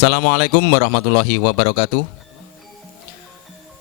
Assalamualaikum warahmatullahi wabarakatuh.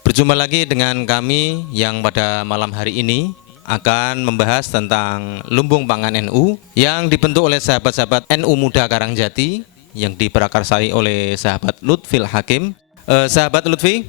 Berjumpa lagi dengan kami yang pada malam hari ini akan membahas tentang lumbung pangan NU yang dibentuk oleh sahabat-sahabat NU Muda Karangjati yang diprakarsai oleh sahabat Lutfil Hakim. Sahabat Lutfi,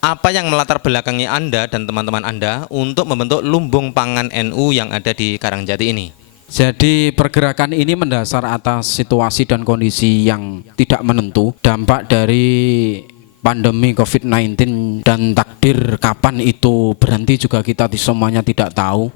apa yang melatar belakangi Anda dan teman-teman Anda untuk membentuk lumbung pangan NU yang ada di Karangjati ini? Jadi pergerakan ini mendasar atas situasi dan kondisi yang tidak menentu, dampak dari pandemi COVID-19 dan takdir kapan itu berhenti juga kita semuanya tidak tahu.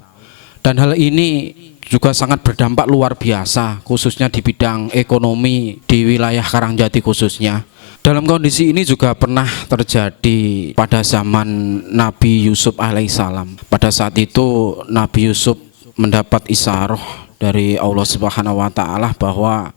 Dan hal ini juga sangat berdampak luar biasa, khususnya di bidang ekonomi di wilayah Karangjati khususnya. Dalam kondisi ini juga pernah terjadi pada zaman Nabi Yusuf alaihissalam. Pada saat itu Nabi Yusuf mendapat isyaroh dari Allah Subhanahu wa Ta'ala bahwa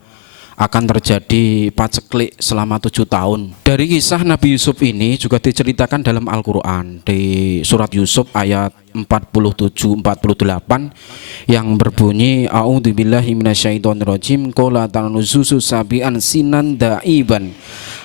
akan terjadi paceklik selama 7 tahun. Dari kisah Nabi Yusuf ini juga diceritakan dalam Al-Quran di surat Yusuf ayat 47-48 yang berbunyi A'udzubillahi minasyaitonirrajim qala tanuzusu sabi'an sinan da'iban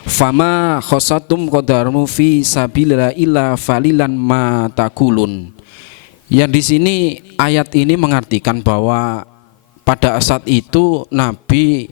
fama khosatum qadarmu fi sabilillah illa falilan ma takulun. Yang di sini ayat ini mengartikan bahwa pada saat itu Nabi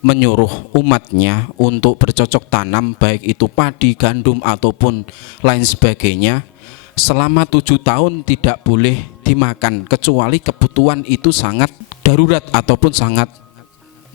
menyuruh umatnya untuk bercocok tanam, baik itu padi, gandum ataupun lain sebagainya, selama 7 tahun tidak boleh dimakan kecuali kebutuhan itu sangat darurat ataupun sangat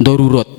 darurat.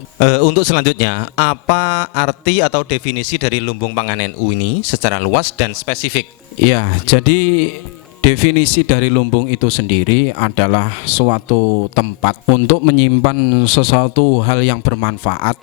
Untuk selanjutnya, apa arti atau definisi dari lumbung pangan NU ini secara luas dan spesifik? Ya, jadi definisi dari lumbung itu sendiri adalah suatu tempat untuk menyimpan sesuatu hal yang bermanfaat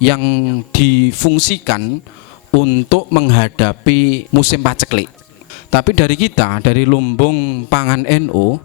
yang difungsikan untuk menghadapi musim paceklik. Tapi dari lumbung pangan NU,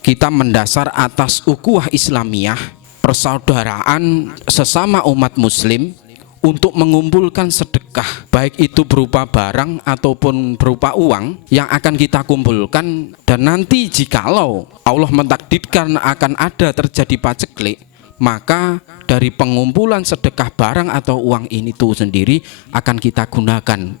kita mendasar atas ukhuwah Islamiyah, persaudaraan sesama umat muslim untuk mengumpulkan sedekah, baik itu berupa barang ataupun berupa uang yang akan kita kumpulkan. Dan nanti jikalau Allah mentakdirkan akan ada terjadi paceklik, maka dari pengumpulan sedekah barang atau uang ini tuh sendiri akan kita gunakan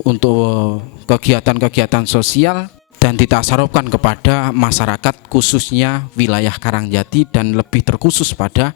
untuk kegiatan-kegiatan sosial dan ditasarufkan kepada masyarakat khususnya wilayah Karangjati dan lebih terkhusus pada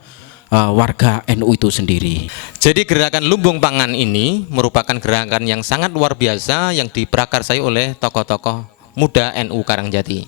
warga NU itu sendiri. Jadi gerakan lumbung pangan ini merupakan gerakan yang sangat luar biasa yang diprakarsai oleh tokoh-tokoh muda NU Karangjati.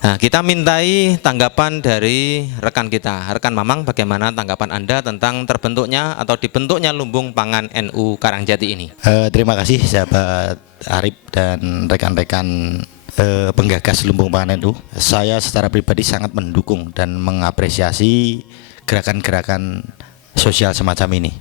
Nah, kita mintai tanggapan dari rekan kita, rekan Mamang, bagaimana tanggapan Anda tentang terbentuknya atau dibentuknya lumbung pangan NU Karangjati ini? Terima kasih sahabat Arif dan rekan-rekan penggagas lumbung pangan NU. Saya secara pribadi sangat mendukung dan mengapresiasi gerakan-gerakan sosial semacam ini.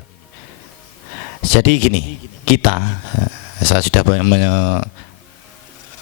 Jadi gini, saya sudah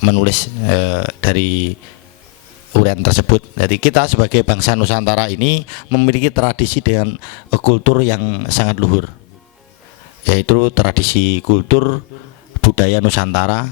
menulis dari uraian tersebut. Jadi kita sebagai bangsa Nusantara ini memiliki tradisi dengan kultur yang sangat luhur, yaitu tradisi kultur budaya Nusantara,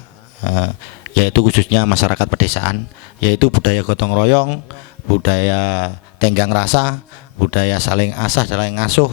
yaitu khususnya masyarakat pedesaan, yaitu budaya gotong royong, budaya tenggang rasa, budaya saling asah, saling ngasuh,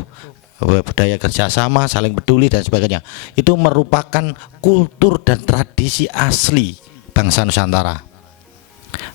budaya kerjasama, saling peduli dan sebagainya. Itu merupakan kultur dan tradisi asli bangsa Nusantara.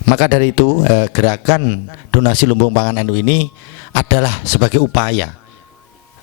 Maka dari itu gerakan donasi lumbung pangan NU ini adalah sebagai upaya,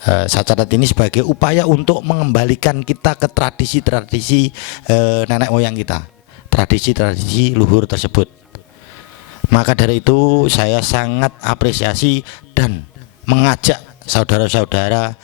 saya catat ini sebagai upaya untuk mengembalikan kita ke tradisi-tradisi nenek moyang kita, tradisi-tradisi luhur tersebut. Maka dari itu saya sangat apresiasi dan mengajak saudara-saudara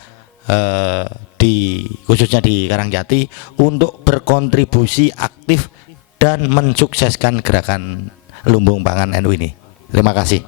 khususnya di Karangjati untuk berkontribusi aktif dan mensukseskan gerakan lumbung pangan NU ini. Terima kasih.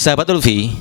Sahabat Lutfi,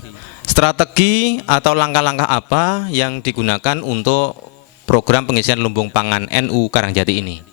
strategi atau langkah-langkah apa yang digunakan untuk program pengisian lumbung pangan NU Karangjati ini?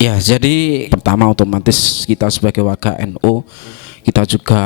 Ya, jadi pertama otomatis kita sebagai warga NU, kita juga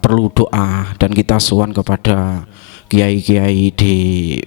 perlu doa dan kita sowan kepada kiai-kiai di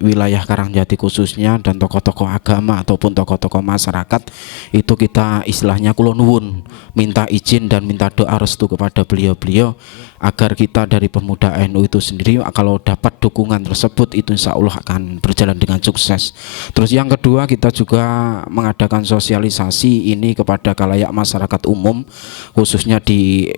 wilayah Karangjati khususnya dan tokoh-tokoh agama ataupun tokoh-tokoh masyarakat itu kita istilahnya kula nuwun minta izin dan minta doa restu kepada beliau-beliau agar kita dari pemuda NU itu sendiri kalau dapat dukungan tersebut itu insya Allah akan berjalan dengan sukses. Terus yang kedua kita juga mengadakan sosialisasi ini kepada khalayak masyarakat umum khususnya di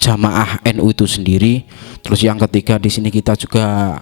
jamaah NU itu sendiri. Terus yang ketiga di sini kita juga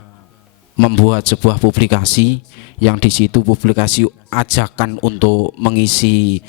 membuat sebuah publikasi yang di situ publikasi ajakan untuk mengisi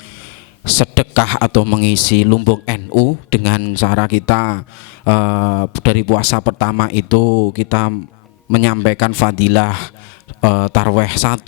sedekah atau mengisi lumbung NU dengan cara kita dari puasa pertama itu kita menyampaikan fadilah tarweh 1,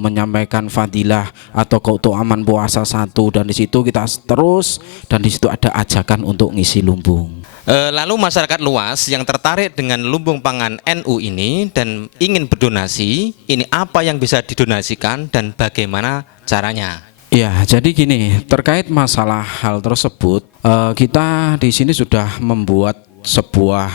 menyampaikan fadilah atau keutamaan puasa 1, dan di situ kita terus dan di situ ada ajakan untuk ngisi lumbung. Lalu masyarakat luas yang tertarik dengan lumbung pangan NU ini dan ingin berdonasi, ini apa yang bisa didonasikan dan bagaimana caranya? Ya, jadi gini, terkait masalah hal tersebut, kita di sini sudah membuat sebuah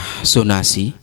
zonasi.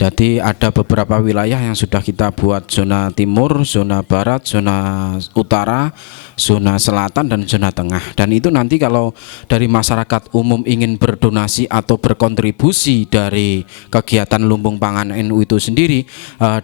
Jadi ada beberapa wilayah yang sudah kita buat zona timur, zona barat, zona utara, zona selatan, dan zona tengah. Dan itu nanti kalau dari masyarakat umum ingin berdonasi atau berkontribusi dari kegiatan lumbung pangan NU itu sendiri,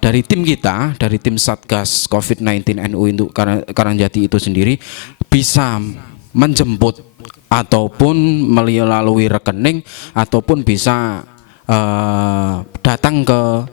dari tim kita, dari tim Satgas COVID-19 NU untuk Karangjati itu sendiri bisa menjemput ataupun melalui rekening ataupun bisa datang ke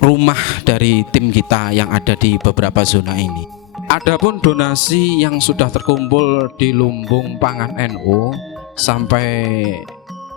rumah dari tim kita yang ada di beberapa zona ini. Adapun donasi yang sudah terkumpul di lumbung pangan NU sampai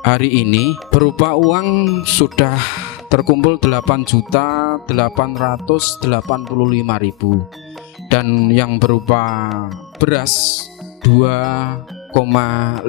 hari ini berupa uang sudah terkumpul 8.885.000 dan yang berupa beras 2,5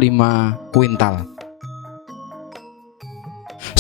kuintal.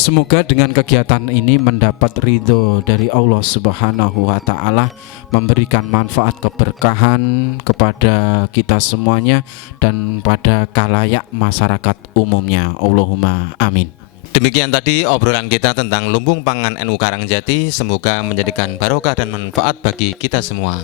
Semoga dengan kegiatan ini mendapat ridho dari Allah Subhanahu wa Ta'ala, memberikan manfaat keberkahan kepada kita semuanya dan pada khalayak masyarakat umumnya. Allahumma amin. Demikian tadi obrolan kita tentang lumbung pangan NU Karangjati. Semoga menjadikan barokah dan manfaat bagi kita semua.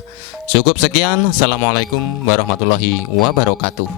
Cukup sekian. Assalamualaikum warahmatullahi wabarakatuh.